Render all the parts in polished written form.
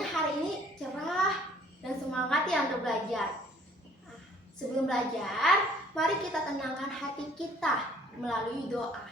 Semoga hari ini cerah dan semangat ya untuk belajar. Sebelum belajar, mari kita tenangkan hati kita melalui doa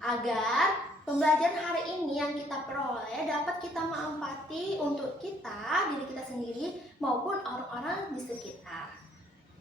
agar pembelajaran hari ini yang kita peroleh dapat kita menempati untuk kita, diri kita sendiri maupun orang-orang di sekitar.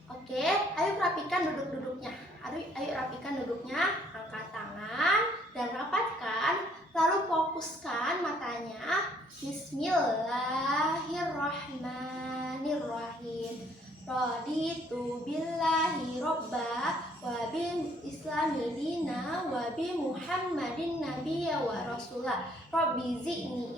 Oke, ayo rapikan duduk-duduknya. Ayo rapikan duduknya, angkat tangan dan rapatkan. Lalu fokuskan matanya. Bismillahirrahmanirrahim. Raditu billahi robba wa bil islami dina wa bi muhammadin nabiyya wa rasulah. Rabbi zidni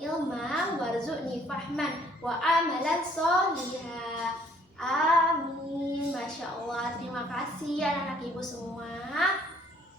ilma warzuqni fahman wa amalan sholihah. Amin. Masya Allah. Terima kasih anak-anak ibu semua.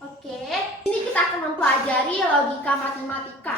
Oke, ini kita akan mempelajari logika matematika.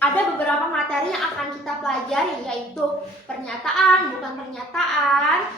Ada beberapa materi yang akan kita pelajari, yaitu pernyataan, bukan pernyataan,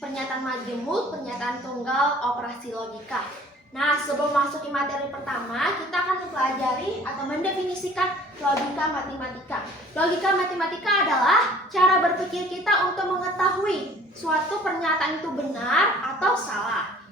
pernyataan majemuk, pernyataan tunggal, operasi logika. Nah, sebelum masuk ke materi pertama, kita akan mempelajari atau mendefinisikan logika matematika. Logika matematika adalah cara berpikir kita untuk mengetahui suatu pernyataan itu benar atau salah.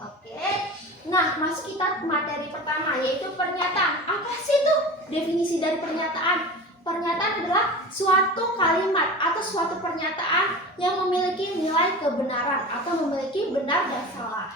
Oke. Nah, masuk kita ke materi pertama, yaitu pernyataan. Apa sih itu definisi dari pernyataan? Pernyataan adalah suatu kalimat atau suatu pernyataan yang memiliki nilai kebenaran atau memiliki benar dan salah.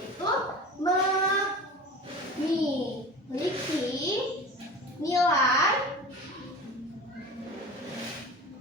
Itu memiliki nilai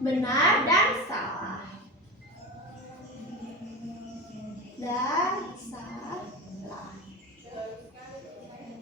benar dan salah.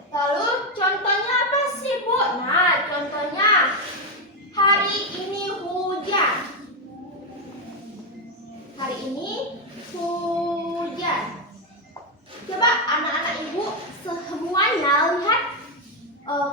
Lalu contohnya apa sih, Bu? Nah, contohnya hari ini hujan. Hari ini hujan. Coba anak-anak ibu semuanya lihat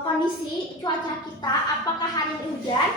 kondisi cuaca kita. Apakah hari ini hujan?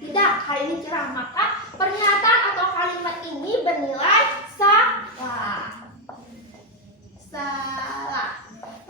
Tidak, hari ini cerah. Maka pernyataan atau kalimat ini bernilai salah.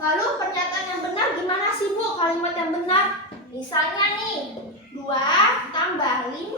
Lalu pernyataan yang benar gimana sih, Bu? Kalimat yang benar. Misalnya nih, 2 tambah 5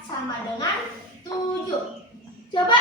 sama dengan 7. Coba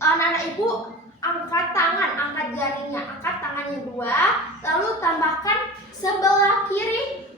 anak-anak ibu angkat tangan, angkat jarinya, angkat tangannya 2, lalu tambahkan sebelah kiri,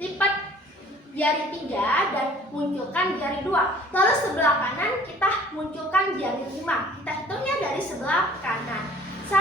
lipat jari 3 dan munculkan jari 2. Lalu sebelah kanan kita munculkan jari 5. Kita hitungnya dari sebelah kanan. 1,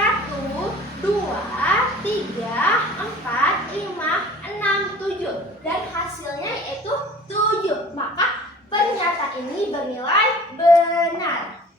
2, 3, 4, 5, 6, 7. Dan hasilnya yaitu 7. Maka pernyataan ini bernilai benar.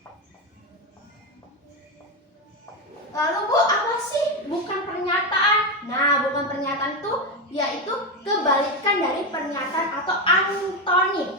Lalu, Bu, apa sih bukan pernyataan? Nah, bukan pernyataan itu yaitu kebalikan dari pernyataan atau antonim.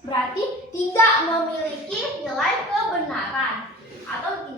Berarti tidak memiliki nilai kebenaran atau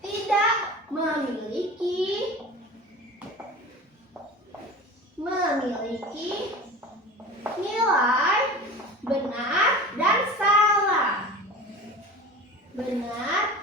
tidak memiliki nilai benar dan salah. Benar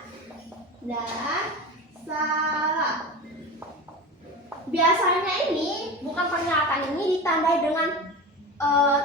dan salah. Biasanya ini bukan pernyataan ini ditandai dengan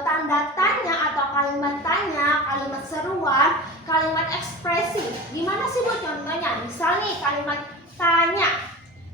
tanda tanya atau kalimat tanya, kalimat seruan, kalimat ekspresi. Gimana sih, Bu, contohnya? Misal nih kalimat tanya,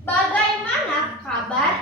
bagaimana kabar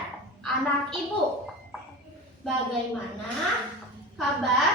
anak ibu? Bagaimana kabar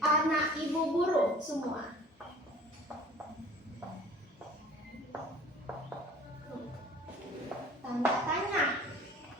anak ibu guru semua? Tanda tanya.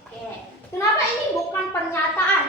Oke. Kenapa ini bukan pernyataan?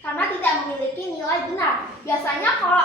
Karena tidak memiliki nilai benar. Biasanya kalau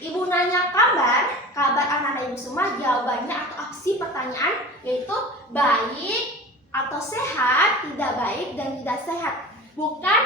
ibu nanya kabar anak-anak ibu semua, jawabannya atau aksi pertanyaan yaitu baik atau sehat, tidak baik dan tidak sehat. Bukan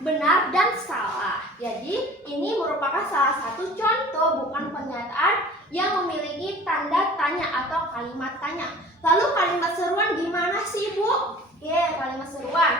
benar dan salah. Jadi ini merupakan salah satu contoh bukan pernyataan yang memiliki tanda tanya atau kalimat tanya. Lalu kalimat seruan gimana sih, Bu? Oke, kalimat seruan.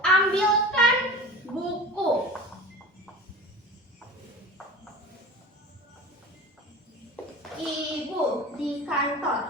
Ambilkan buku. Ibu di kantor.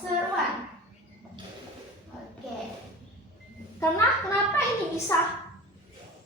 Seruan. Karena kenapa ini bisa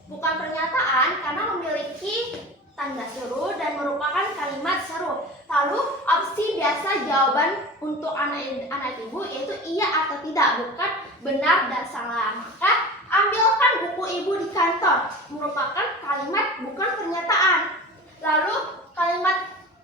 bukan pernyataan? Karena memiliki tanda seru dan merupakan kalimat seru. Lalu opsi biasa jawaban untuk anak ibu yaitu iya atau tidak, bukan benar dan salah. Maka ambilkan buku ibu di kantor merupakan kalimat bukan pernyataan. Lalu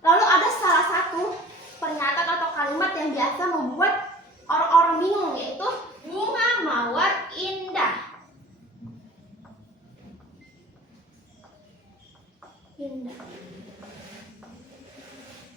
ada salah satu pernyataan atau kalimat yang biasa membuat orang-orang bingung, yaitu bunga mawar indah. Indah.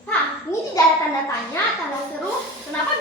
Nah, ini tidak ada tanda tanya, tanda seru. Kenapa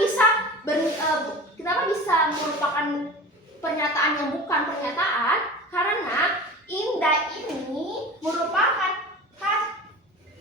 bisa merupakan pernyataan yang bukan pernyataan? Karena indah ini merupakan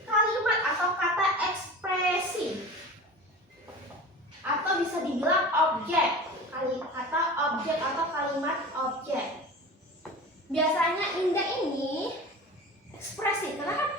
kalimat atau kata ekspresi, atau bisa dibilang objek. Kata objek atau kalimat objek. Biasanya indah ini ekspresi, karena kan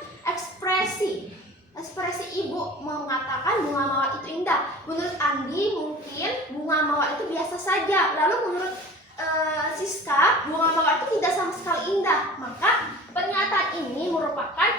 ekspresi ibu mengatakan bunga mawar itu indah. Menurut Andi mungkin bunga mawar itu biasa saja. Lalu menurut Siska, bunga mawar itu tidak sama sekali indah. Maka pernyataan ini merupakan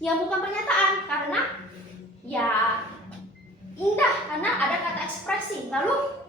yang bukan pernyataan, karena ya indah karena ada kata ekspresi. Lalu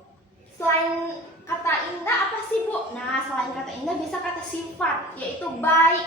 selain kata indah apa sih, Bu? Nah, selain kata indah bisa kata sifat, yaitu baik.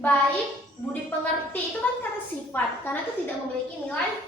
Baik, budi pengerti itu kan kata sifat, karena itu tidak memiliki nilai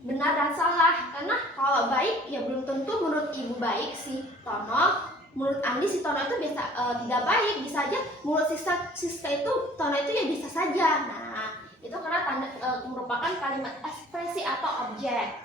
benar dan salah. Karena kalau baik ya belum tentu menurut ibu baik si Tono, menurut Andi si Tono itu biasa tidak baik, bisa aja menurut Siska itu Tono itu ya bisa saja. Nah, itu karena merupakan kalimat ekspresi atau objek.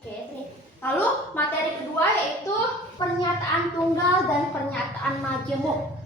Oke, ini. Lalu materi kedua yaitu pernyataan tunggal dan pernyataan majemuk.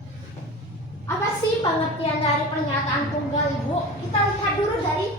Apa sih pengertian dari pernyataan tunggal, Ibu? Kita lihat dulu dari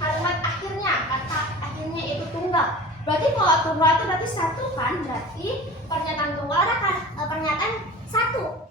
kalimat akhirnya, kata akhirnya itu tunggal. Berarti kalau tunggal itu berarti satu kan? Berarti pernyataan tunggal ada pernyataan satu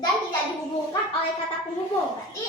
dan tidak dihubungkan oleh kata penghubung. Berarti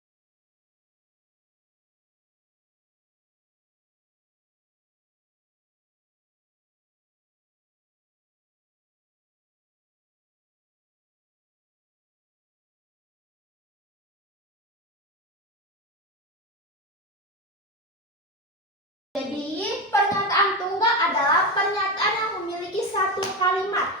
pernyataan tunggal adalah pernyataan yang memiliki satu kalimat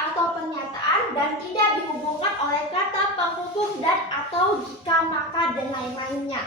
atau pernyataan dan tidak dihubungkan oleh kata penghubung dan atau jika maka dan lain-lainnya.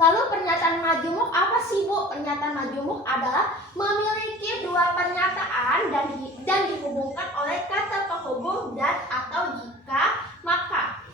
Lalu pernyataan majemuk apa sih, Bu? Pernyataan majemuk adalah memiliki dua pernyataan dan dihubungkan oleh kata penghubung dan atau jika maka.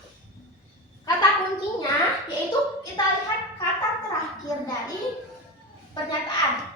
Kata kuncinya yaitu kita lihat kata terakhir dari pernyataan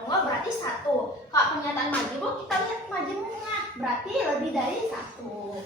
tunggal berarti satu. Kalau pernyataan majemuk kita lihat majemuknya berarti lebih dari satu.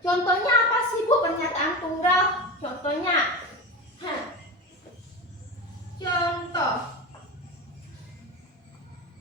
Contohnya apa sih, Bu, pernyataan tunggal? Contohnya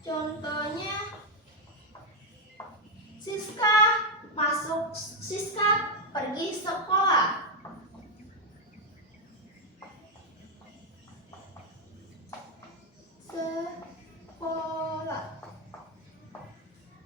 Contohnya Siska pergi sekolah.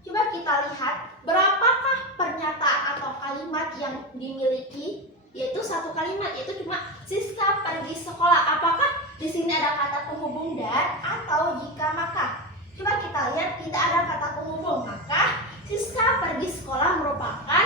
Coba kita lihat berapakah pernyataan atau kalimat yang dimiliki, yaitu satu kalimat, yaitu cuma Siska pergi sekolah. Apakah di sini ada kata penghubung dan atau jika maka? Coba kita lihat tidak ada kata penghubung, maka Siska pergi sekolah merupakan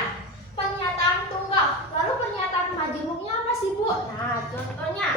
pernyataan tunggal. Lalu pernyataan majemuknya apa sih, Bu? Nah, contohnya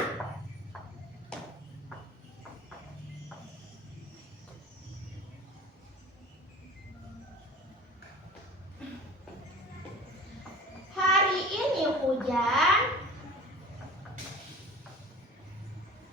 hari ini hujan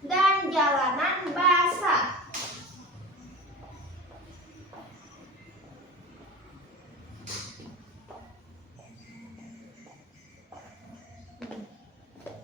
dan jalanan basah.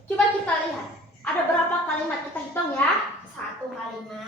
Coba kita lihat, ada berapa kalimat, kita hitung ya. Satu kalimat,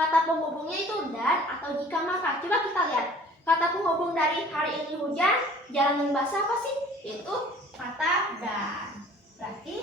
Kata penghubungnya itu dan atau jika maka. Coba kita lihat. Kata penghubung dari hari ini hujan, jalanan basah apa sih? Itu kata dan. Berarti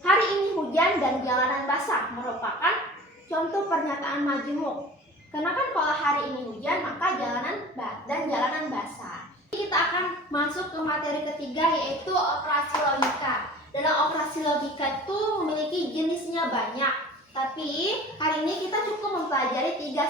hari ini hujan dan jalanan basah merupakan contoh pernyataan majemuk. Karena kan kalau hari ini hujan maka jalanan basah. Kita akan masuk ke materi ketiga, yaitu operasi logika. Dalam operasi logika itu memiliki jenisnya banyak. Tapi hari ini kita cukup mempelajari tiga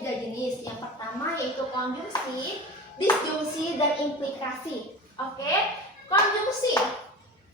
jenis. Yang pertama yaitu konjungsi, disjungsi, dan implikasi. Oke, konjungsi.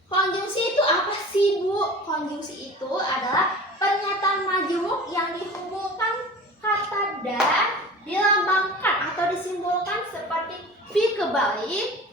Konjungsi itu apa sih, Bu? Konjungsi itu adalah pernyataan majemuk yang dihubungkan kata dan dilambangkan atau disimbolkan seperti fi kebalik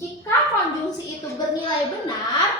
jika konjungsi itu bernilai benar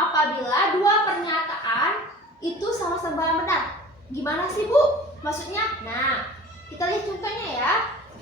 apabila dua pernyataan itu sama-sama benar. Gimana sih, Bu? Maksudnya? Nah, kita lihat contohnya ya.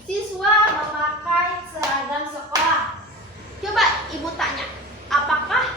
Siswa memakai seragam sekolah. Coba Ibu tanya, apakah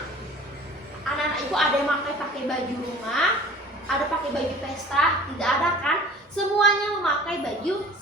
anak-anak Ibu ada yang pakai baju rumah? Ada pakai baju pesta? Tidak ada kan? Semuanya memakai baju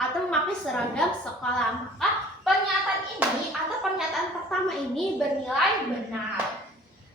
atau memakai seragam sekolah. Maka pernyataan ini atau pernyataan pertama ini bernilai benar.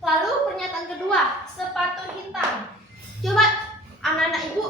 Lalu pernyataan kedua, sepatu hitam. Coba anak-anak Ibu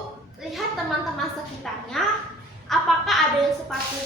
lihat teman-teman sekitarnya, apakah ada yang sepatu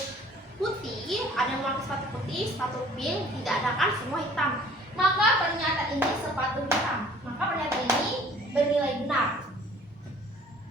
putih, ada yang memakai sepatu putih, sepatu pink? Tidak ada kan, semua hitam. Maka pernyataan ini sepatu hitam. Maka pernyataan ini bernilai benar.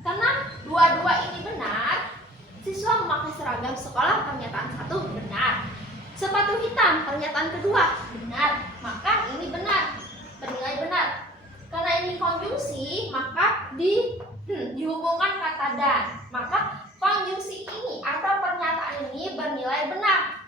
Karena dua-dua ini benar, siswa memakai seragam sekolah, pernyataan satu benar. Sepatu hitam, pernyataan kedua benar. Maka ini benar, bernilai benar. Karena ini konjungsi, maka dihubungkan kata dan. Maka konjungsi ini atau pernyataan ini bernilai benar.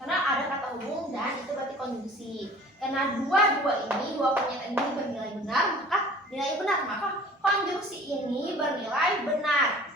Karena ada kata hubung dan itu berarti konjungsi. Karena dua pernyataan ini bernilai benar, maka nilai benar. Maka konjungsi ini bernilai benar.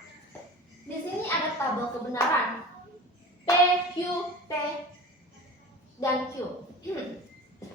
Di sini ada tabel kebenaran. P, Q, P, dan Q.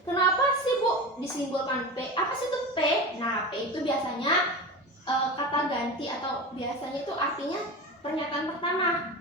Kenapa sih, Bu, disimbolkan P? Apa sih itu P? Nah, P itu biasanya kata ganti atau biasanya itu artinya pernyataan pertama.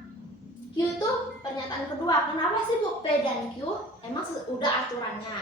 Q itu pernyataan kedua. Kenapa sih, Bu, P dan Q? Emang udah aturannya.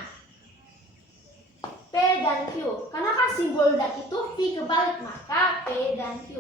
P dan Q. Karena kan simbol dan itu V kebalik, maka P dan Q.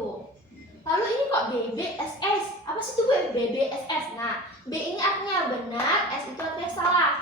Lalu ini kok BBSS? Apa sih itu, Bu, BBSS? Nah, B ini artinya benar, S itu artinya salah.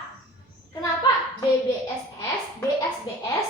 Kenapa BBSS, BSBS,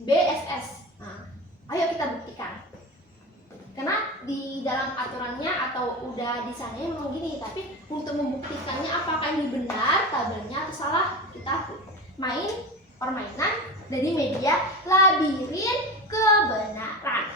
BSS? Nah, ayo kita buktikan. Karena di dalam aturannya atau udah di sana memang gini, tapi untuk membuktikannya apakah ini benar tabelnya atau salah, kita main permainan dari media labirin kebenaran.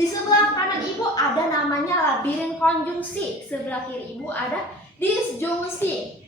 Di sebelah kanan Ibu ada namanya labirin konjungsi, sebelah kiri Ibu ada disjungsi.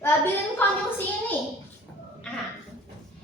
Labirin konjungsi ini,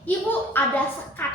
Ibu ada sekat.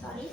Sorry.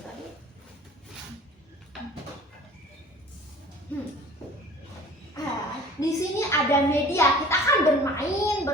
Di sini ada media. Kita akan bermain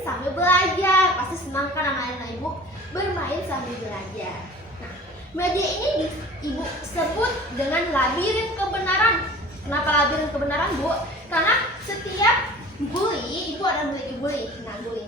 sambil belajar. Pasti senang kan anak-anak Ibu bermain sambil belajar. Nah, media ini Ibu sebut dengan labirin kebenaran. Kenapa labirin kebenaran, Bu? Karena setiap guli, Ibu ada guli. Nah, guli.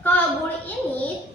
Kalau guli ini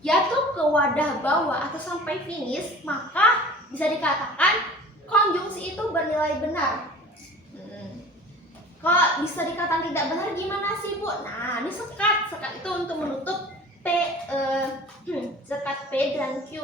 jatuh ke wadah bawah atau sampai finish, maka bisa dikatakan konjungsi itu bernilai benar. Kalau bisa dikatakan tidak benar gimana sih, Bu? Nah, ini sekat itu untuk menutup sekat P dan Q.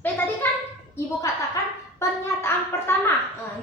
P tadi kan Ibu katakan pernyataan pertama.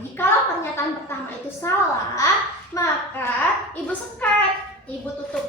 Jikalau pernyataan pertama itu salah, maka Ibu sekat, Ibu tutup.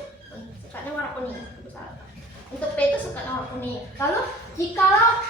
Sekatnya warna kuning. Untuk P itu sekatnya warna kuning. Lalu jikalau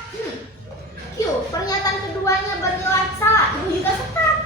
Q, pernyataan keduanya bernilai salah, Ibu juga sekat,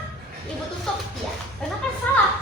Ibu tutup, ya, karena kan salah.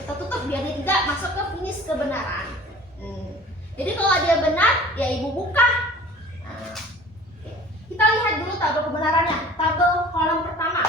Kita tutup biar dia tidak masuk ke finish kebenaran. Jadi kalau dia benar, ya Ibu buka. Kita lihat dulu tabel kebenarannya. Tabel kolom pertama,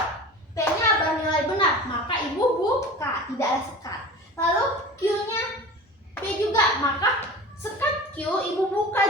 P-nya bernilai benar, maka Ibu buka, tidak ada sekat. Lalu Q-nya P juga, maka sekat Q Ibu buka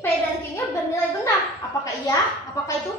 P dan Q-nya bernilai benar. Apakah iya? Apakah itu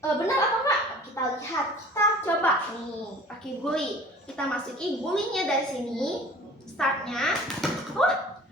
benar atau enggak? Kita lihat. Kita coba nih pakai guli. Kita masukin gulinya dari sini. Startnya.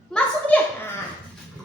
Masuk dia. Nah,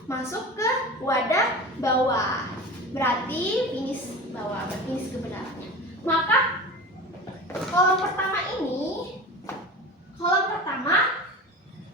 masuk ke wadah bawah. Berarti finish bawah, finish kebenarannya. Maka kolom pertama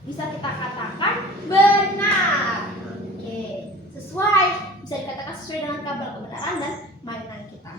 bisa kita katakan benar. Oke, sesuai, bisa dikatakan sesuai dengan kabar kebenaran dan mainan kita.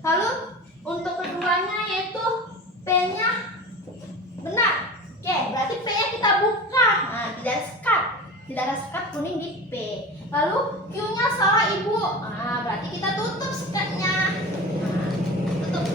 Lalu untuk keduanya yaitu P-nya benar. Oke, berarti P-nya kita buka. Nah, tidak ada sekat kuning di P. Lalu Q-nya salah ibu. Nah, berarti kita tutup sekatnya. Nah, tutup.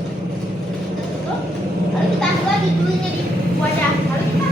Lalu kita ambil lagi gulinya di wadah. Lalu kita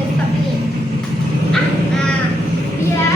seperti ini. Nah, dia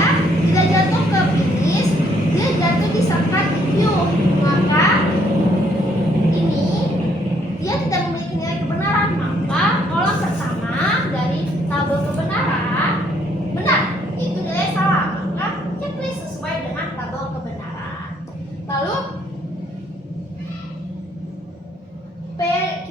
tidak jatuh ke finish, dia jatuh di sekat Q. Maka ini dia tidak memiliki nilai kebenaran. Maka kolom pertama dari tabel kebenaran benar, itu nilai salah. Maka checklist sesuai dengan tabel kebenaran. Lalu P, Q.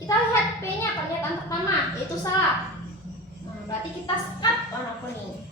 Kita lihat P-nya pernyataan pertama, yaitu salah. Berarti kita sekat warna kuning.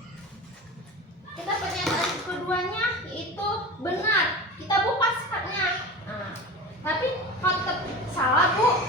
Kita pernyataan keduanya yaitu benar. Kita buka sekatnya. Tapi kalau tetap salah, Bu,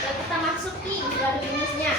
kita masukin dari finishnya.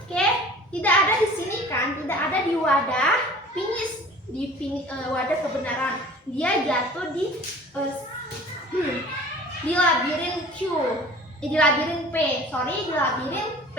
Oke, tidak ada di sini kan? Tidak ada di wadah finish, di wadah kebenaran. Dia jatuh di labirin Q, di labirin P, di labirin P.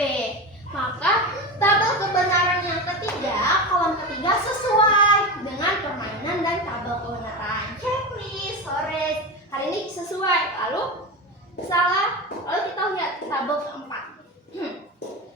Maka tabel kebenaran yang ketiga, kolom ketiga sesuai dengan permainan dan tabel kebenaran. Checklist sore hari ini sesuai. Lalu salah. Lalu kita lihat tabel keempat.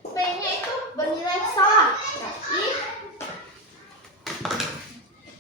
P-nya itu bernilai salah. Berarti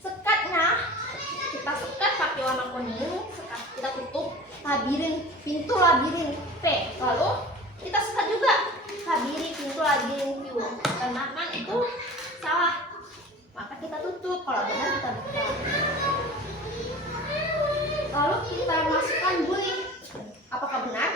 sekatnya kita sekat pakai warna kuning. Sekat kita tutup. Pintu labirin P. Lalu kita sekat juga pintu labirin Q. Karena kan itu salah, maka kita tutup. Kalau benar kita buka. Lalu kita masukkan guli. Apakah benar?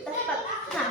Kita sekat. Nah,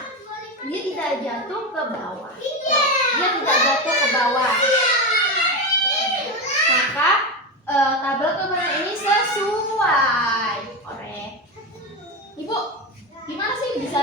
dia tidak jatuh ke bawah. Dia tidak jatuh ke bawah. Maka tabel kebenaran ini sesuai. Ibu, gimana sih bisa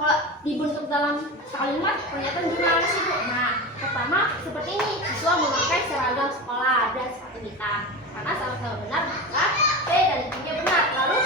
kalau dibentuk dalam kalimat pernyataan gimana sih, Bu? Nah, pertama seperti ini, siswa memakai seragam sekolah dan sepatu hitam. Karena sama-sama benar, maka P dan Q-nya benar. Lalu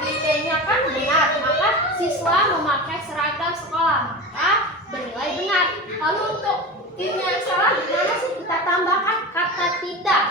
di P-nya kan benar, maka siswa memakai seragam sekolah, maka bernilai benar. Lalu untuk Q-nya yang salah gimana sih? Kita tambahkan kata tidak.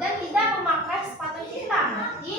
Dan tidak memakai sepatu hitam. Berarti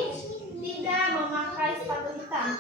tidak memakai sepatu hitam.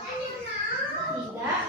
Tidak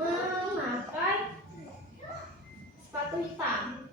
memakai sepatu hitam.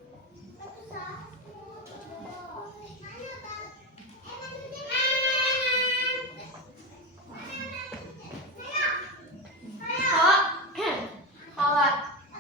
Kalau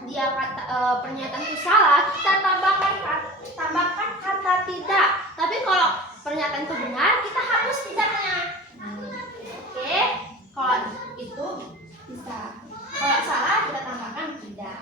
dia kata pernyataan itu salah, kita tambahkan kata tidak. Tapi kalau pernyataan itu benar, kita hapus tidaknya. Oke, kalau itu bisa. Kalau salah, kita tambahkan tidak.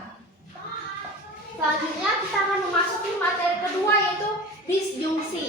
Selanjutnya kita akan memasuki materi kedua, yaitu disjungsi.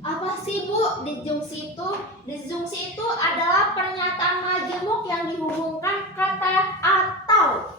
Apa sih, Bu, disjungsi itu? Disjungsi itu adalah pernyataan majemuk yang dihubungkan kata atau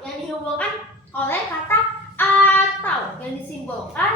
yang dihubungkan oleh kata atau yang disimbolkan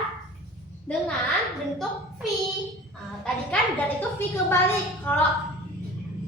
dengan bentuk V. Tadi kan dan itu V kebalik. Kalau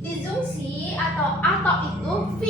disjungsi atau itu V.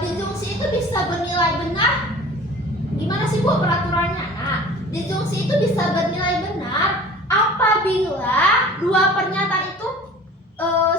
Disjungsi itu bisa bernilai benar. Gimana sih, Bu, peraturannya? Nah, disjungsi itu bisa bernilai benar apabila dua pernyataan itu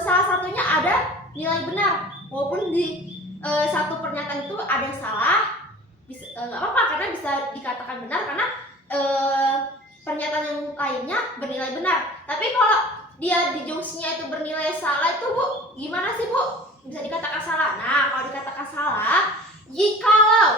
salah satunya ada nilai benar, walaupun di satu pernyataan itu ada yang salah, nggak apa-apa karena bisa dikatakan benar karena pernyataan yang lainnya bernilai benar. Tapi kalau dia dijungsinya itu bernilai salah itu Bu, gimana sih Bu? Bisa dikatakan salah. Nah, kalau dikatakan salah, jikalau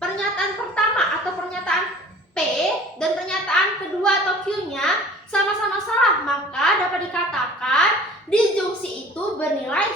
pernyataan pertama atau pernyataan P dan pernyataan kedua atau Q-nya sama-sama salah, maka dapat dikatakan disjungsi itu bernilai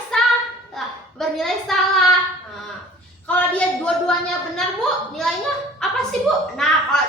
salah. Nah, kalau dia dua-duanya benar Bu, nilainya apa sih Bu? Nah, kalau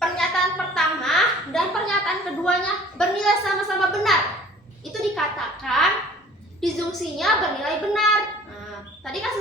pernyataan pertama dan pernyataan keduanya bernilai sama-sama benar, itu dikatakan disjungsinya bernilai benar. Nah, tadi kan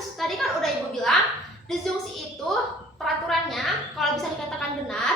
udah Ibu bilang, disjungsi itu peraturannya kalau bisa dikatakan benar,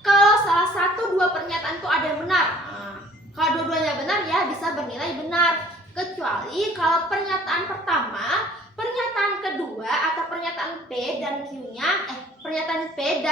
kalau salah satu dua pernyataan itu ada yang benar. Nah, kalau dua-duanya benar ya bisa bernilai benar. Kecuali kalau pernyataan pertama, pernyataan kedua atau pernyataan P dan Q-nya pernyataan P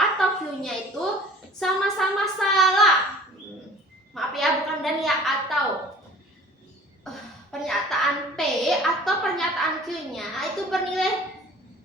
atau Q-nya itu sama-sama salah. Maaf ya, bukan dan ya, atau pernyataan P atau pernyataan Q-nya itu bernilai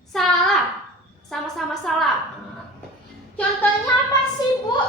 salah, sama-sama salah. Contohnya apa sih Bu?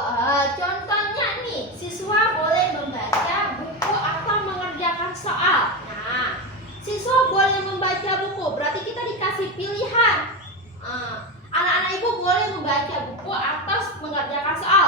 Contohnya nih, siswa boleh membaca buku atau mengerjakan soal. Nah, siswa boleh membaca buku, berarti kita dikasih pilihan. Anak-anak Ibu boleh membaca buku atau mengerjakan soal.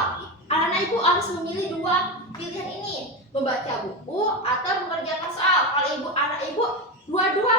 Anak-anak Ibu harus memilih dua pilihan ini, membaca buku atau mengerjakan soal. Kalau anak Ibu dua-dua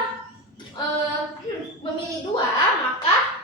memilih dua, maka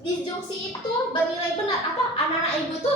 disjungsi itu bernilai benar atau anak-anak Ibu itu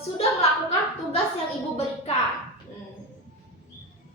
sudah melakukan tugas yang Ibu berikan.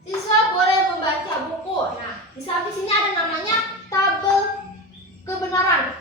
Siswa boleh membaca buku. Nah, di samping sini ada namanya tabel kebenaran.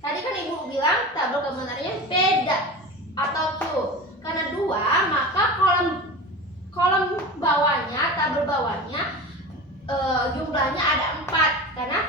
Tadi kan Ibu bilang tabel kebenarannya beda atau Q. Karena dua, maka kolom bawahnya, tabel bawahnya jumlahnya ada 4 karena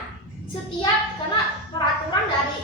peraturan dari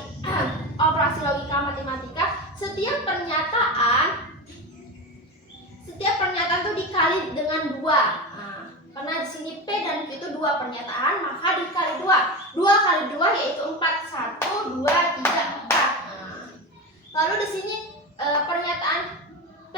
operasi logika matematika, setiap pernyataan itu dikali dengan 2. Nah, karena di sini P dan Q itu 2 pernyataan, maka dikali 2. 2 kali 2 yaitu 4. 1, 2, 3, 4. Nah, lalu di sini pernyataan P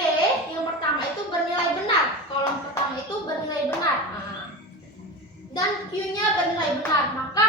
yang pertama itu bernilai benar. Kolom pertama itu bernilai benar. Nah, dan Q-nya bernilai benar, maka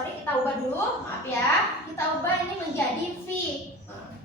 kita ubah dulu, maaf ya, kita ubah ini menjadi V.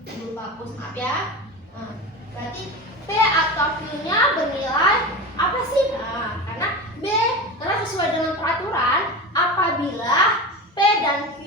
Belum bagus, maaf ya. Berarti P atau Q-nya bernilai apa sih? Karena sesuai dengan peraturan, apabila P dan Q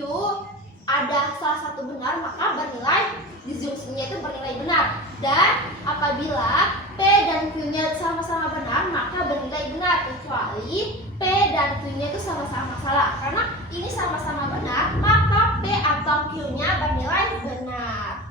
ada salah satu benar, maka bernilai disjungsinya itu bernilai benar. Dan apabila P dan Q-nya sama-sama benar, maka bernilai benar, kecuali P dan Q-nya itu sama-sama salah. Karena ini sama-sama benar, maka P atau Q-nya bernilai benar.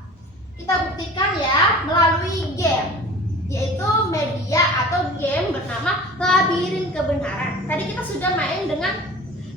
Kita buktikan ya melalui game, yaitu media atau game bernama Labirin Kebenaran. Tadi kita sudah main dengan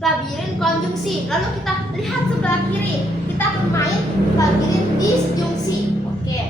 labirin konjungsi. Lalu kita lihat sebelah kiri, kita akan main labirin disjungsi. Oke.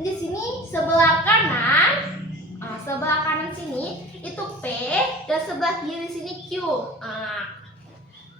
Di sini sebelah kanan sini itu P dan sebelah kiri sini Q.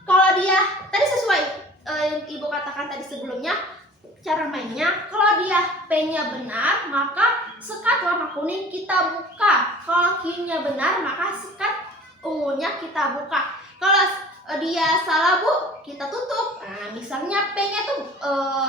Kalau dia tadi sesuai yang Ibu katakan tadi sebelumnya, cara mainnya, kalau dia P-nya benar, maka sekat warna kuning kita buka. Kalau Q-nya benar, maka sekat ungunya kita buka. Kalau dia salah Bu, kita tutup. Nah, misalnya P-nya tuh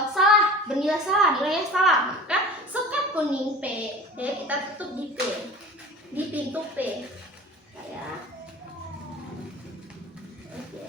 salah, bernilai salah, nilainya salah, maka sekat kuning P, kita tutup di P, di pintu P. Kayak oke.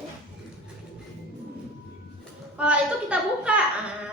Kalau itu kita buka,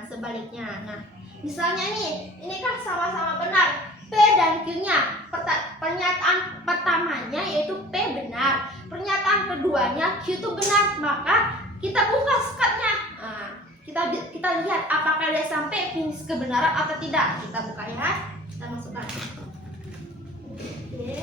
sebaliknya. Nah, misalnya nih, ini kan sama-sama benar, P dan Q-nya. Pernyataan pertamanya yaitu P benar, pernyataan keduanya Q itu benar, maka kita buka sekatnya. Kita lihat apakah dia sampai finish kebenaran atau tidak. Kita buka ya, kita masukkan. Oke.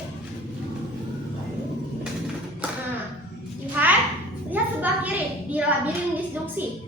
Lihat sebelah kiri di labirin disjungsi.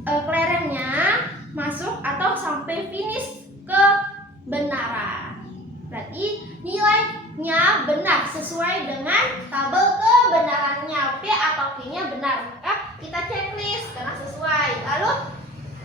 Kelerengnya masuk atau sampai finish kebenaran. Berarti nilainya benar sesuai dengan tabel kebenarannya. P atau Q-nya benar, maka kita checklist karena sesuai. Lalu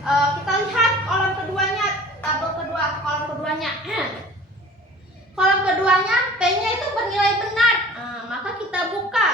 Kita lihat kolom keduanya, tabel kedua, kolom keduanya. Kolom keduanya P-nya itu bernilai benar. Maka kita buka.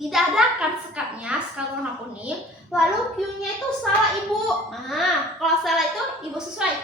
Tidak ada kan sekatnya, sekat warna kuning. Lalu Q-nya itu salah Ibu. Kalau salah itu Ibu sesuai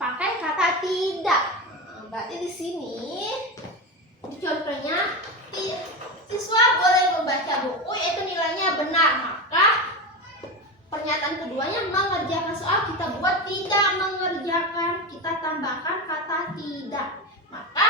pakai kata tidak. Berarti di sini di contohnya siswa boleh membaca buku yaitu nilainya benar. Maka pernyataan keduanya mengerjakan soal kita buat tidak mengerjakan, kita tambahkan kata tidak. Maka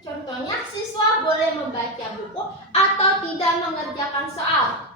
contohnya siswa boleh membaca buku atau tidak mengerjakan soal.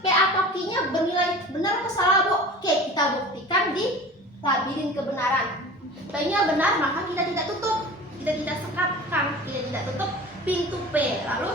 P atau Q-nya bernilai benar atau salah, Bu? Oke, kita buktikan di labirin kebenaran. P-nya benar, maka kita tidak tutup, kita tidak sekatkan, kita tidak tutup pintu P. Lalu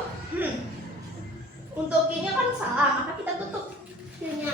untuk Q-nya kan salah, maka kita tutup Q-nya.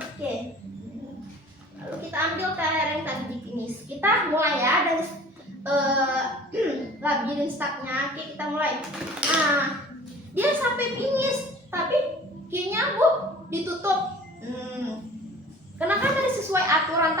Oke. Lalu kita ambil TR yang tadi di finish. Kita mulai ya dari labirin startnya. Oke, kita mulai. Dia sampai finish, tapi Q-nya Bu ditutup. Karena kan dari sesuai aturan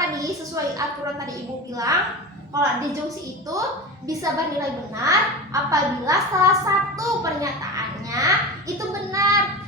tadi Ibu bilang kalau disjungsi itu bisa bernilai benar apabila salah satu pernyataannya itu benar,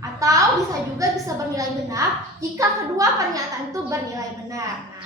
atau bisa bernilai benar jika kedua pernyataan itu bernilai benar.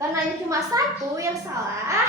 Karena ini cuma satu yang salah,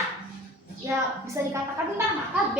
ya bisa dikatakan benar, maka B,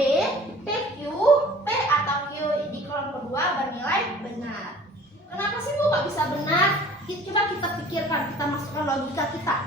PQ, P atau Q di kolom kedua bernilai benar. Kenapa sih Bu nggak bisa benar? Coba kita pikirkan, kita masukkan logika kita.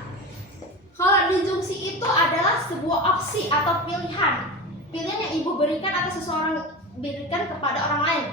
Kalau disjungsi itu adalah sebuah opsi atau pilihan yang Ibu berikan atau seseorang berikan kepada orang lain.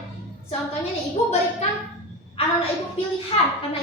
Contohnya nih, Ibu berikan anak-anak Ibu pilihan, karena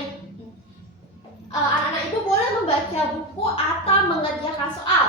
anak-anak Ibu boleh membaca buku atau mengerjakan soal.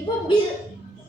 Ibu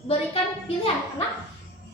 berikan pilihan karena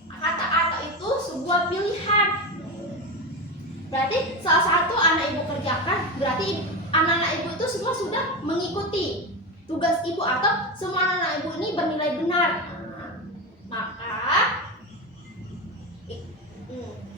kata atau itu sebuah pilihan. Berarti salah satu anak Ibu kerjakan, berarti anak-anak Ibu itu semua sudah mengikuti tugas Ibu, atau semua anak-anak Ibu ini bernilai benar. Maka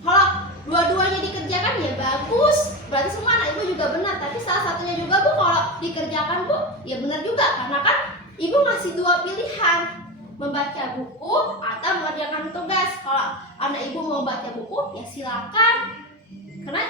kalau dua-duanya dikerjakan ya bagus, berarti semua anak Ibu juga benar. Tapi salah satunya juga Bu kalau dikerjakan Bu ya benar juga, karena kan Ibu ngasih dua pilihan, membaca buku atau mengerjakan tugas. Kalau anak Ibu mau baca buku ya silakan, karena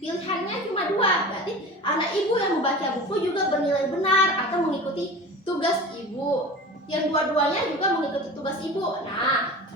pilihannya cuma dua. Berarti anak Ibu yang membaca buku juga bernilai benar atau mengikuti tugas Ibu. Yang dua-duanya juga mengikuti tugas Ibu. Nah,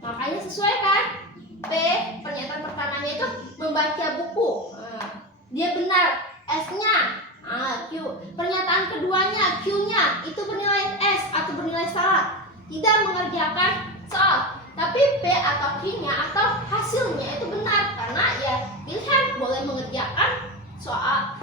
makanya sesuai kan? P, pernyataan pertamanya itu membaca buku, dia benar. S-nya, Q. Pernyataan keduanya, Q-nya itu bernilai S atau bernilai salah, tidak mengerjakan soal. Tapi P atau Q-nya atau hasilnya itu benar, karena ya pilihan boleh mengerjakan soal,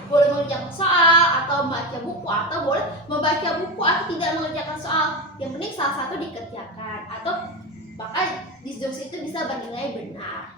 atau membaca buku, atau boleh membaca buku atau tidak mengerjakan soal. Yang penting salah satu dikerjakan, atau bahkan disjungsi itu bisa bernilai benar.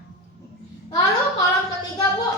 Lalu kolom ketiga Bu,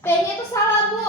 P-nya itu salah Bu,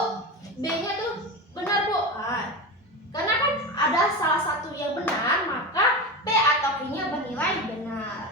B-nya itu benar Bu. Karena kan ada salah satu yang benar, maka P atau Q-nya bernilai benar.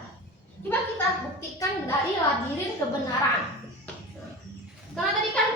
Coba kita buktikan dari labirin kebenaran. Karena tadi kan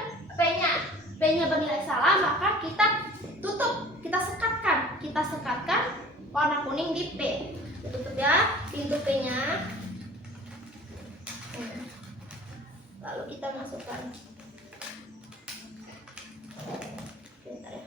P-nya bernilai salah, maka kita tutup, kita sekatkan warna kuning di P. Tutup ya pintu P-nya. Lalu kita masukkan. Bentar ya.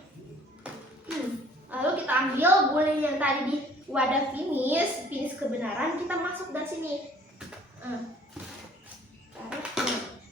Lalu kita ambil bulir yang tadi di wadah finish kebenaran, kita masuk dari sini.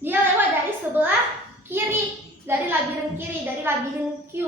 Dia lewat dari sebelah kiri, dari labirin kiri, dari labirin Q.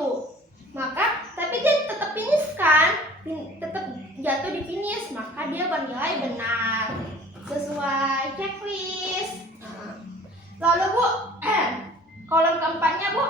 Maka tapi dia tetap finish kan, tetap jatuh di finish, maka dia bernilai benar sesuai checklist. Lalu Bu, kolom keempatnya Bu.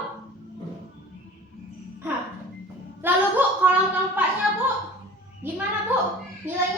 Lalu Bu, kolom keempatnya Bu, gimana Bu? Nilai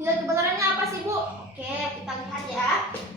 kebenarannya apa sih Bu? Oke, kita lihat ya.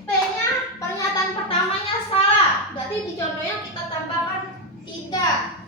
P-nya pernyataan pertamanya salah, berarti di contohnya kita tambahkan tidak.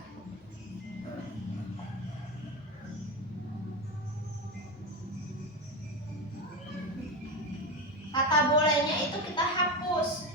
Kata bolehnya itu kita hapus.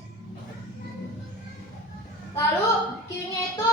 Lalu Q Q-nya itu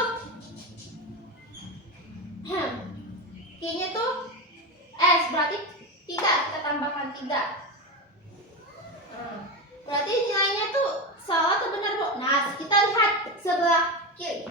Q-nya itu S, berarti 3, kita tambahkan 3. Berarti nilainya tuh salah atau benar, Bu? Nah, kita lihat sebelah kiri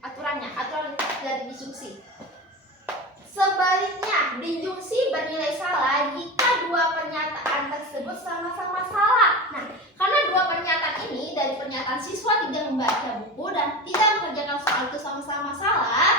aturan dari disjungsi. Sebaliknya, disjungsi bernilai salah jika dua pernyataan tersebut sama-sama salah. Nah, karena dua pernyataan ini dari pernyataan siswa tidak membaca buku dan tidak mengerjakan soal itu sama-sama salah,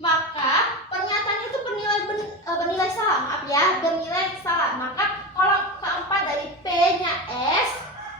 maka pernyataan itu bernilai salah. Maaf ya, bernilai salah. Maka kalau keempat dari P-nya S,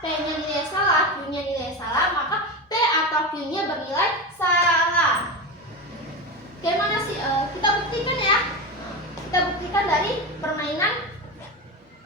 P-nya nilai salah, Q-nya nilai salah, maka P atau Q-nya bernilai salah. Bagaimana sih? Kita buktikan ya. Kita buktikan dari permainan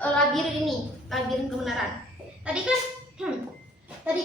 labirin ini, labirin kebenaran. Tadi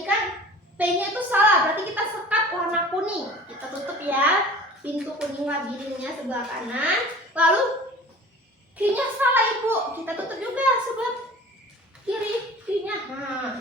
kan P-nya itu salah, berarti kita sekat warna kuning. Kita tutup ya pintu kuning labirinnya sebelah kanan. Lalu Q-nya salah, Ibu. Kita tutup juga sebelah kiri Q-nya.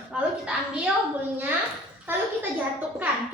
Lalu kita ambil bulunya, lalu kita jatuhkan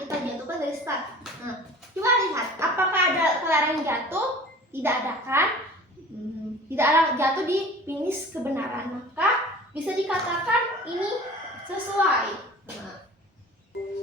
dari start. Coba lihat, apakah ada kelereng jatuh? Tidak ada kan? Tidak ada jatuh di finish kebenaran, maka bisa dikatakan ini sesuai.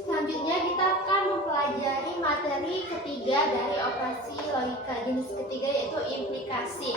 Selanjutnya kita akan mempelajari materi ketiga dari operasi logika jenis ketiga, yaitu implikasi.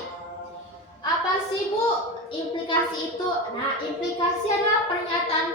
Apa sih, Bu, implikasi itu? Nah, implikasi adalah pernyataan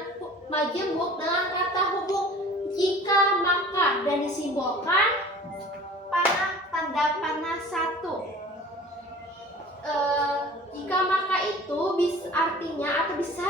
majemuk dengan kata hubung jika maka dan disimbolkan tanda panah 1. Jika maka itu bisa artinya atau bisa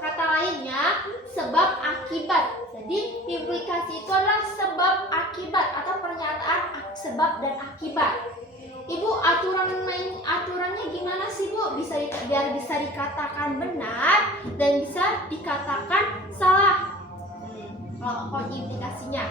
kata lainnya sebab akibat. Jadi implikasi itu adalah sebab akibat atau pernyataan sebab dan akibat. Ibu, aturannya gimana sih, Bu? Biar bisa dikatakan benar dan bisa dikatakan salah. Kalau implikasinya,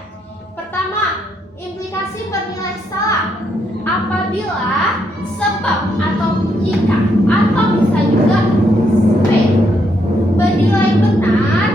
pertama, implikasi bernilai salah apabila sebab atau jika atau bisa juga P bernilai benar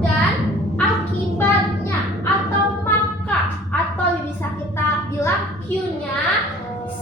dan akibatnya atau maka atau bisa kita bilang Q-nya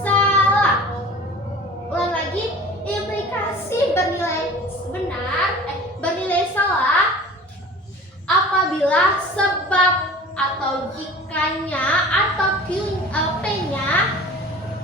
salah. Ulang lagi, implikasi bernilai salah apabila sebab atau jikanya atau P-nya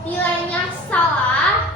nilainya salah,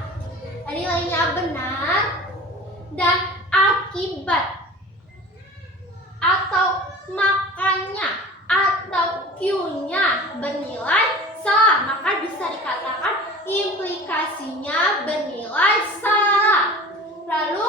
nilainya benar, dan akibat atau makanya atau Q-nya bernilai salah, maka bisa dikatakan implikasinya bernilai salah. Lalu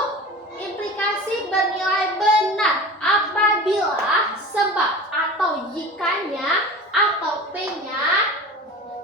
implikasi bernilai benar apabila sebab atau jikanya atau P-nya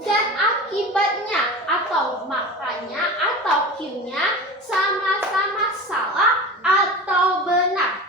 dan akibatnya atau makanya atau Q-nya sama-sama salah atau benar.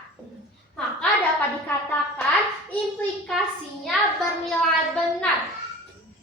Maka dapat dikatakan implikasinya bernilai benar.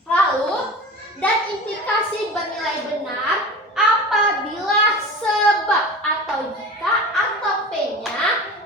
Lalu, dan implikasi bernilai benar apabila sebab atau jika atau P-nya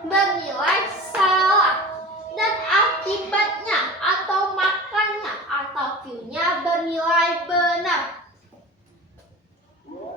bernilai salah dan akibatnya atau makanya atau Q-nya bernilai benar.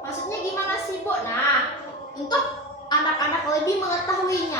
Maksudnya gimana sih, Bu? Nah, untuk anak-anak lebih mengetahui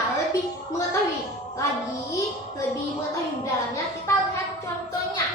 dalamnya, kita lihat contohnya.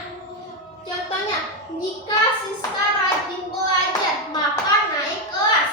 Jika Siska rajin belajar, maka naik kelas.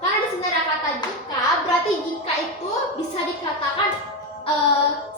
Karena di sini ada kata jika, berarti jika itu bisa dikatakan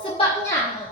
sebabnya.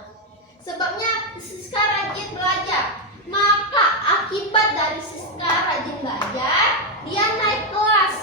Sebabnya Siska rajin belajar, maka akibat dari Siska rajin belajar, dia naik kelas.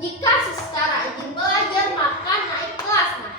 Jika Siska rajin belajar, maka naik kelas. Nah,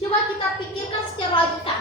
coba kita pikirkan secara logika.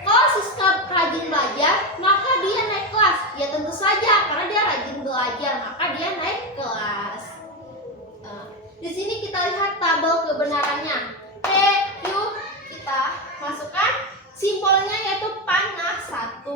Kalau Siska rajin belajar, maka dia naik kelas. Ya tentu saja, karena dia rajin belajar, maka dia naik kelas. Di sini kita lihat tabel kebenarannya. P, Q, kita masukkan simbolnya yaitu panah 1.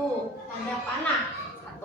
Tanda panah 1.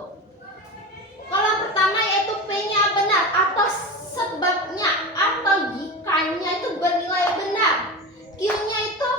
Kalau pertama yaitu P-nya benar atau sebabnya atau jikanya itu bernilai benar. Q-nya itu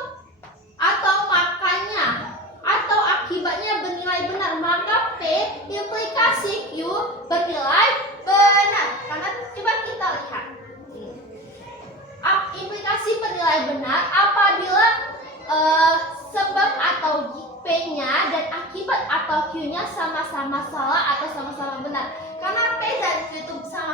atau makanya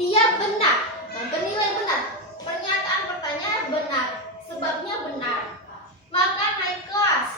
dia benar. Bernilai benar. Pernyataan pertanyaan benar. Sebabnya benar. Maka naik kelas.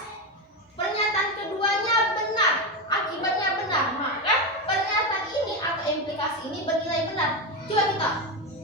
Pernyataan keduanya benar. Akibatnya benar. Maka pernyataan ini atau implikasi ini bernilai benar. Coba kita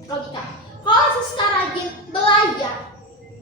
logika. Kalau Siska rajin belajar,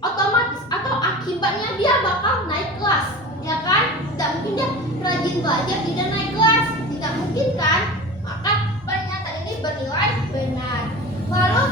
otomatis atau akibatnya dia bakal naik kelas, ya kan? Tidak mungkin dia rajin belajar tidak naik kelas, tidak mungkin kan? Maka pernyataan ini bernilai benar. Lalu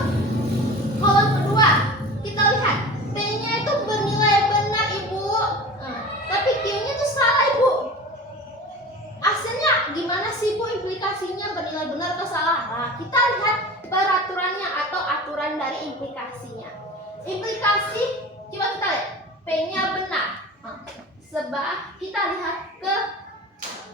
kolom kedua kita lihat P-nya itu bernilai benar ibu, tapi Q-nya itu salah ibu. Hasilnya gimana sih bu? Implikasinya bernilai benar atau salah? Nah, kita lihat peraturannya atau aturan dari implikasinya. Implikasi, coba kita lihat P-nya benar. Sebab kita lihat ke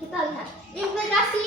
kita lihat implikasi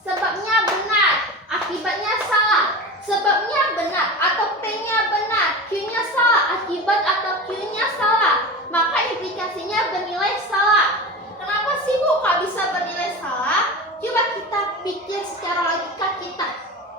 sebabnya benar, akibatnya salah. Sebabnya benar atau P-nya benar, Q-nya salah, akibat atau Q-nya salah, maka implikasinya bernilai salah. Kenapa sih bu kok bisa bernilai salah? Coba kita pikir secara logika kita.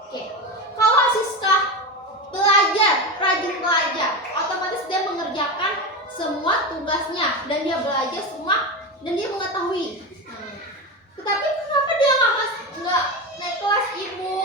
Oke, kalau Siska belajar, rajin belajar, otomatis dia mengerjakan semua tugasnya dan dia belajar semua dan dia mengetahui. Tetapi kenapa dia nggak naik kelas ibu?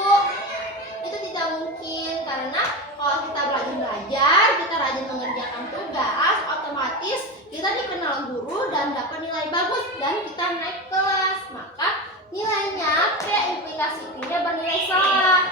Itu tidak mungkin karena kalau kita belajar, kita rajin mengerjakan tugas, otomatis kita dikenal guru dan dapat nilai bagus dan kita naik kelas. Maka nilainya P implikasi Q-nya bernilai salah.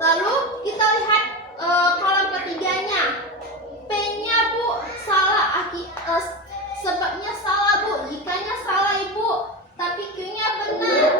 Lalu kita lihat kolom ketiganya. P-nya bu salah, sebabnya salah bu, jikanya salah ibu, tapi Q-nya benar.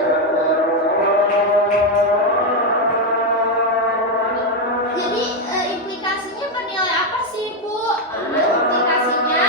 Jadi implikasinya bernilai apa sih bu? Implikasinya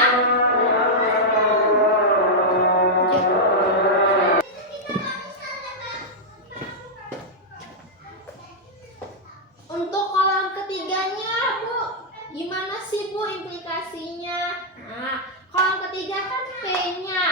untuk kolom ketiganya bu, gimana sih bu implikasinya? Nah, kolom ketiga kan P-nya,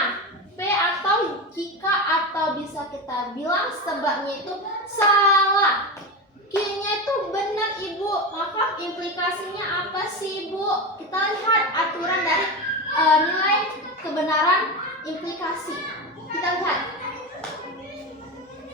P atau jika atau bisa kita bilang sebabnya itu salah, Q-nya itu benar ibu. Maka implikasinya apa sih bu? Kita lihat aturan dari nilai kebenaran implikasi. Kita lihat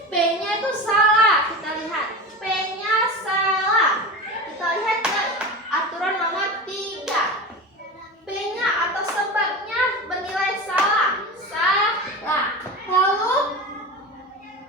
P-nya itu salah. Kita lihat P-nya salah. Kita lihat ke aturan nomor 3. P-nya atau sebabnya bernilai salah. Salah. Lalu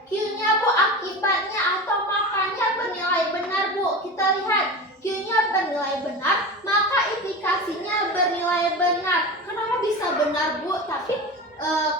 Q-nya bu akibatnya atau makanya bernilai benar bu. Kita lihat Q-nya bernilai benar, maka implikasinya bernilai benar. Kenapa bisa benar bu? Tapi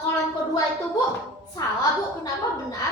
kolom kedua itu bu salah bu. Kenapa benar?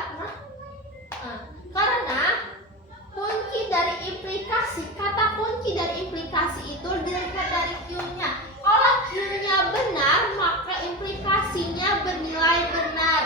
Karena kunci dari implikasi, kata kunci dari implikasi itu dilihat dari Q-nya. Kalau Q-nya benar, maka implikasinya bernilai benar.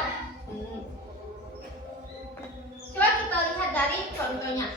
Coba kita lihat dari contohnya.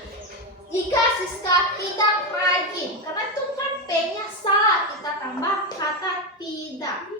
Jika Siska tidak rajin, karena itu kan P-nya salah, kita tambah kata tidak.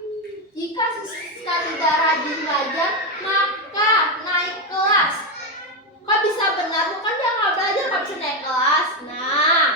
Jika Siska tidak rajin belajar, maka naik kelas. Kok bisa benar? Bukan dia nggak belajar, nggak bisa naik kelas. Nah,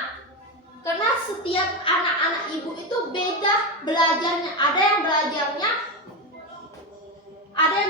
karena setiap anak-anak ibu itu beda belajarnya. Ada yang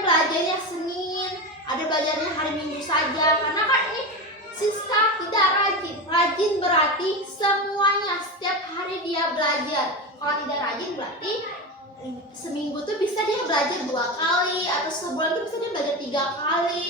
belajarnya Senin, ada belajarnya hari Minggu saja. Karena kan ini Siska tidak rajin. Rajin berarti semuanya, setiap hari dia belajar. Kalau tidak rajin berarti seminggu tuh bisa dia belajar 2 kali, atau sebulan tuh bisa dia belajar 3 kali.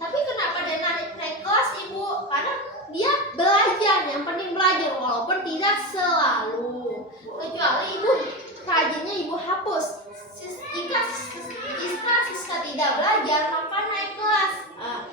Tapi kenapa dia naik kelas ibu? Karena dia belajar, yang penting belajar walaupun tidak selalu. Kecuali ibu rajinnya ibu hapus. Jika Siska tidak belajar maka naik kelas.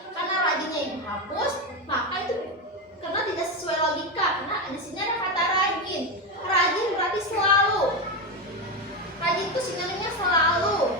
Karena rajinnya ibu hapus, maka itu karena tidak sesuai logika. Karena di sini ada kata rajin. Rajin berarti selalu. Rajin itu sinonimnya selalu.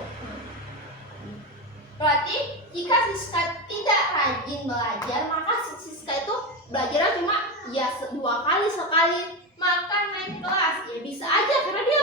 Berarti jika Siska tidak rajin belajar, maka Siska itu belajarnya cuma ya 2 kali sekali, maka naik kelas. Ya bisa aja karena dia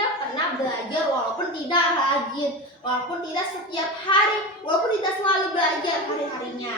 dia pernah belajar walaupun tidak rajin, walaupun tidak setiap hari, walaupun tidak selalu belajar hari-harinya.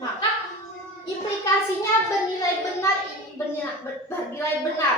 Maka implikasinya bernilai benar.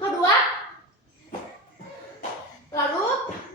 Kedua, lalu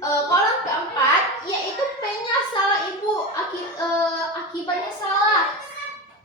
kolom keempat yaitu P-nya salah ibu, akibatnya salah.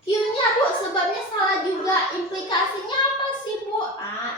Q-nya bu, sebabnya salah juga. Implikasinya apa sih bu?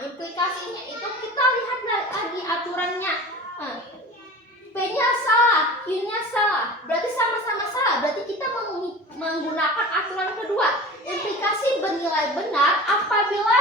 Implikasinya itu kita lihat lagi aturannya. P-nya salah, Q-nya salah, berarti sama-sama salah. Berarti kita menggunakan aturan kedua. Implikasi bernilai benar apabila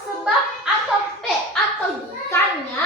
sebab atau P atau jikanya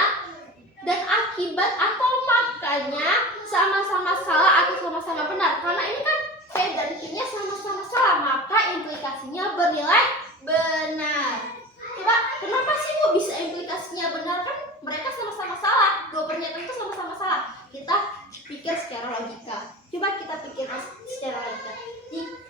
dan akibat atau makanya sama-sama salah atau sama-sama benar. Karena ini kan P dan Q-nya sama-sama salah, maka implikasinya bernilai benar. Coba, kenapa sih bu bisa implikasinya benar? Kan mereka sama-sama salah, dua pernyataan itu sama-sama salah. Kita pikir secara logika. Coba kita pikir secara logika.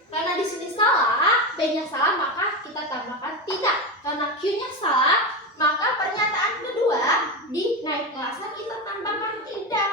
Karena di sini salah, P-nya salah, maka kita tambahkan tidak. Karena Q-nya salah, maka pernyataan kedua di naik kelasnya kita tambahkan tidak.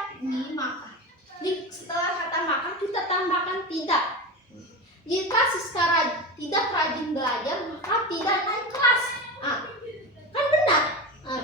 Setelah kata maka kita tambahkan tidak. Jika Siska tidak rajin belajar, maka tidak naik kelas. Kan benar,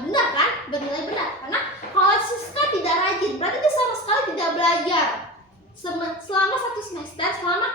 benar kan? Bernilai benar. Karena kalau Siska tidak rajin, berarti dia sama sekali tidak belajar. Selama 1 semester, selama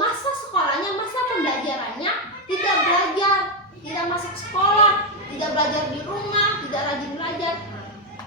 masa sekolahnya, masa pembelajarannya tidak belajar, tidak masuk sekolah, tidak belajar di rumah, tidak rajin belajar,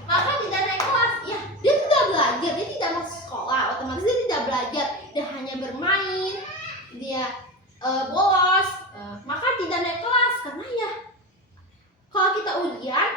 maka tidak naik kelas. Ya, dia tidak belajar, dia tidak masuk sekolah, otomatis dia tidak belajar, dia hanya bermain, dia bolos, maka tidak naik kelas. Karena ya, kalau kita ujian,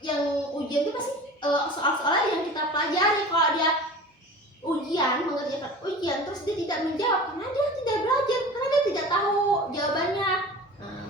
yang ujian itu pasti soal-soal yang kita pelajari. Kalau dia mengerjakan ujian terus dia tidak menjawab karena dia tidak belajar, karena dia tidak tahu jawabannya,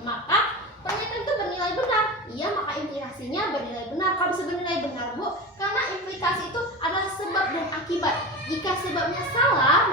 maka pernyataan itu bernilai benar. Iya, maka implikasinya bernilai benar. Kalau bisa bernilai benar bu, karena implikasi itu adalah sebab dan akibat. Jika sebabnya salah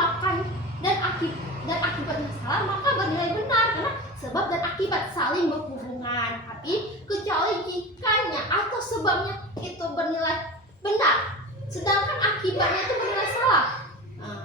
dan akibatnya salah, maka bernilai benar karena sebab dan akibat saling berhubungan. Tapi kecuali jikanya atau sebabnya itu bernilai benar, sedangkan akibatnya itu bernilai salah.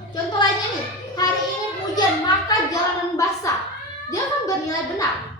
Contoh lainnya nih, hari ini hujan maka jalanan basah, dia kan bernilai benar.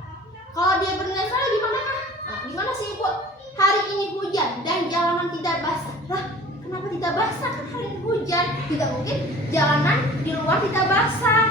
Kalau dia bernilai salah gimana kah? Gimana sih ibu? Hari ini hujan dan jalanan tidak basah. Lah, kenapa tidak basah? Kan hari ini hujan, tidak mungkin jalanan di luar tidak basah.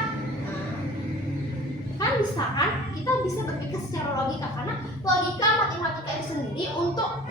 Kan bisa kan? Kita bisa berpikir secara logika, karena logika matematika itu sendiri untuk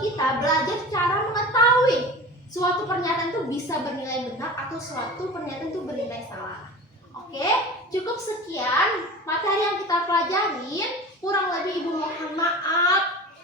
kita belajar cara mengetahui suatu pernyataan itu bisa bernilai benar atau suatu pernyataan itu bernilai salah. Oke, cukup sekian materi yang kita pelajarin. Kurang lebih ibu mohon maaf.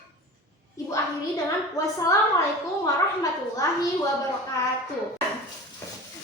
Ibu akhiri dengan wassalamualaikum warahmatullahi wabarakatuh.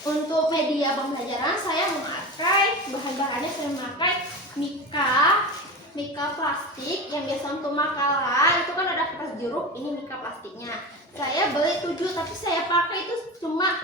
Untuk media pembelajaran saya memakai bahan-bahannya, saya memakai mika plastik yang biasa untuk makalah. Itu kan ada kertas jeruk, ini mika plastiknya. Saya beli 7, tapi saya pakai itu cuma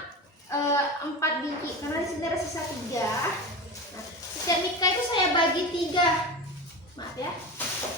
4 biji karena di sini ada sisa 3. Nah, setiap mika itu saya bagi 3. Maaf ya.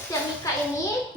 Setiap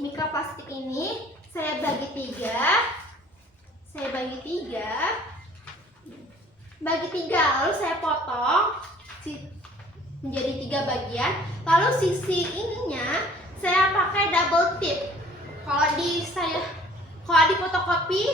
mika plastik ini saya bagi 3. Saya bagi 3. Lalu saya potong menjadi 3 bagian. Lalu sisi ininya saya pakai double tip. Kalau di fotokopi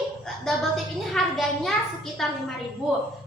double tip ini harganya sekitar 5.000.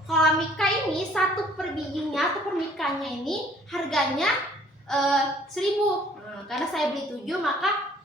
Kalau mika ini 1 per bijinya atau per mikanya ini harganya 1.000. Karena saya beli 7 maka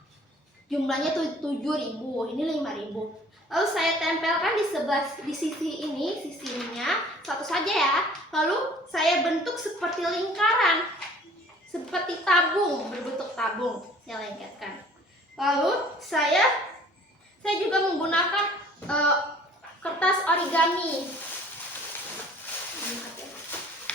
jumlahnya 7.000. Ini 5.000. Lalu saya tempelkan di sisi ininya satu saja ya. Lalu saya bentuk seperti lingkaran, seperti tabung, berbentuk tabung. Saya lengketkan. Lalu saya juga menggunakan kertas origami.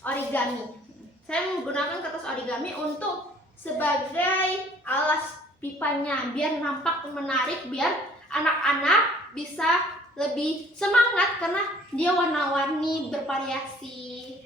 Origami. Saya menggunakan kertas origami untuk sebagai alas pipanya, biar nampak menarik, biar anak-anak bisa lebih semangat karena dia warna-warni, bervariasi.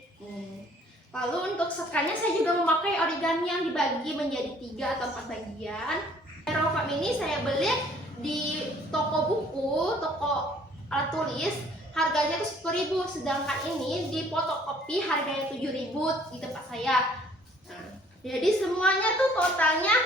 Lalu untuk sekannya saya juga memakai origami yang dibagi menjadi 3 atau 4 bagian. Styrofoam ini saya beli di toko buku, toko alat tulis, harganya itu 10.000, sedangkan ini di fotokopi harganya 7.000 di tempat saya. Nah, jadi semuanya tuh totalnya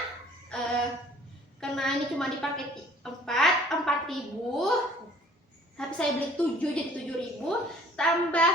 karena ini cuma dipakai 4.000, tapi saya beli 7 jadi 7.000 tambah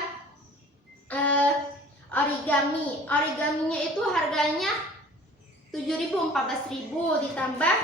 origaminya itu harganya 7.000, 14.000 ditambah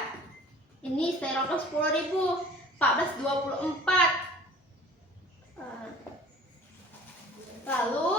ini styrofoam 10.000, 14.24. Lalu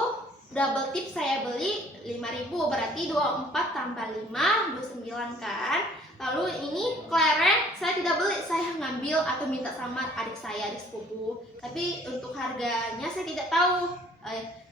double tip saya beli 5.000, berarti 24 tambah 5 29 kan. Lalu ini kelereng saya tidak beli, saya ngambil atau minta sama adik saya, adik sepupu. Tapi untuk harganya saya tidak tahu.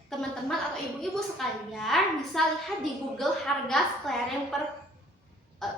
Teman-teman atau ibu-ibu sekalian bisa lihat di Google harga kelereng per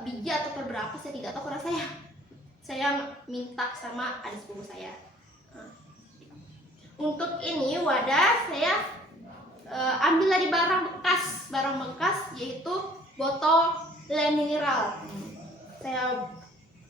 biji atau per berapa, saya tidak tahu karena saya minta sama adik sepupu saya. Untuk ini wadah saya ambil dari barang bekas yaitu botol le mineral. Saya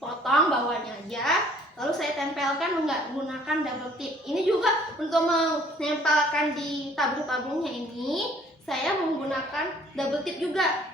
potong bawahnya aja, lalu saya tempelkan menggunakan double tip. Ini juga untuk menempelkan di tabung-tabungnya ini saya menggunakan double tip juga.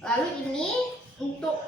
Lalu ini untuk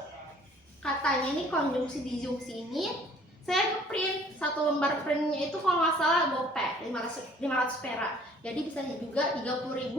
katanya ini konjungsi disjungsi ini saya print, satu lembar printnya itu kalau nggak salah gopek 500 perak. Jadi bisa juga 30.000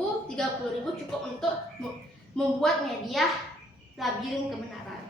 cukup untuk membuat media labirin kebenaran.